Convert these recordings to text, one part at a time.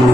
நம்ம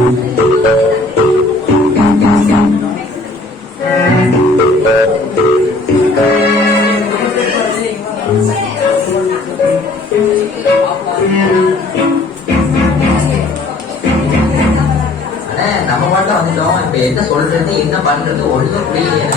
மட்டும் வந்துட்டோம். இப்ப என்ன சொல்றது என்ன பண்றது ஒன்றும் புரியல.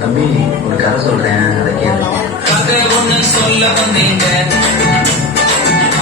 தம்பி ஒரு கதை சொல்றேன், அதை கேளு. கதை ஒண்ணு சொல்ல வந்தீங்க,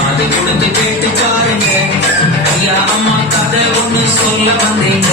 அது கொடுத்து கேட்டு பாருங்க. ஐயா அம்மா கதை ஒண்ணு சொல்ல வந்தீங்க,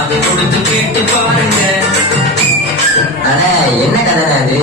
அது கொடுத்து கேட்டு பாருங்க. ஆனா என்ன கதை அது?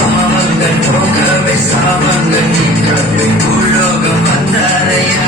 பாவங்கள் போக்கவே சாபங்கள் நீக்கவே பூலோகம் வந்தாரையா,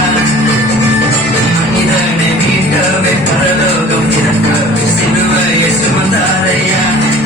இதனை மீட்கவே பரலோகம் இறக்கவே சிலுவையை சுமந்தாரையா,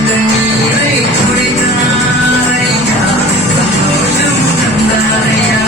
நீரை குடித்தாரையா, சந்தோஷம் தந்தாரையா.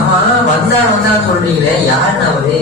ஆமா வந்தா வந்தா சொல்றீங்களே, யாருன்னு அவரு?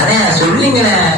அதே சொல்லிங்களேன்.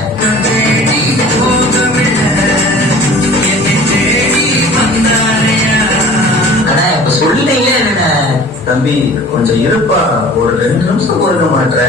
தம்பி கொஞ்சம் இருப்பா, ஒரு 2 நிமிஷம் பொறுக்க மாட்டேற.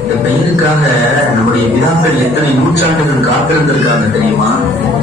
இந்த பையனுக்காக நம்முடைய பிதாக்கள் எத்தனை நூற்றாண்டுகள் காத்திருந்திருக்காங்க தெரியுமா?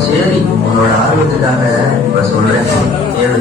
சரி உன்னோட ஆர்வத்துக்காக இப்ப சொல்றேன், கேளு.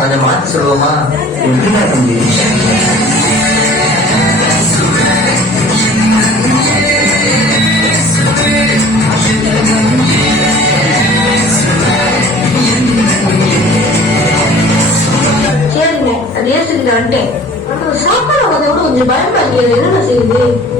கொஞ்சம் மாற்றி சொல்லுவோமா? எப்படின்னா தம்பி,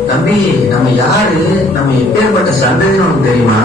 தம்பி நம்ம யாரு, நம்ம எப்பேற்பட்ட சந்ததின்னு தெரியுமா?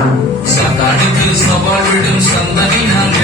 சந்தானுக்கு சவால் விடும் சந்ததி நாங்க,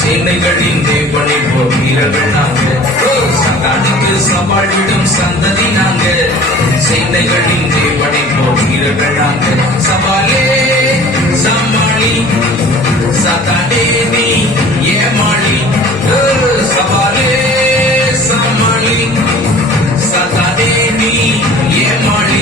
சேனைகளின் தேவனை போல் வீரர்கள் நாங்க. சந்தானுக்கு சவால் விடும் சந்ததி நாங்க, சேனைகளின் தேவனை போல் வீரர்கள் நாங்க. சவாலே சமாளி சதாடே நீ ஏமாளி, சவாலே சமாளி சதாடே நீ ஏமாளி.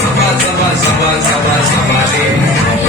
சவால் சவால் சவால் சவால் சவாலே,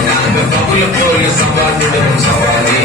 நாங்க பகுல போல சவால் விடும் சவாலே.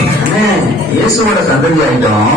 இயேசுவோட சந்ததி ஆயிட்டோம்.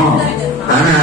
ஆனா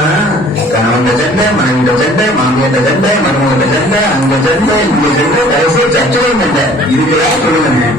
கணவன் சண்டை, மனைவியோட சண்டை, மாமியாட்ட சண்டை, மருமகிட்ட சண்டை, அங்க சண்டை, இங்க சண்டை, கடைசி சச்சரவும் சண்டை. இதுக்குதான் சொல்லுவேன்.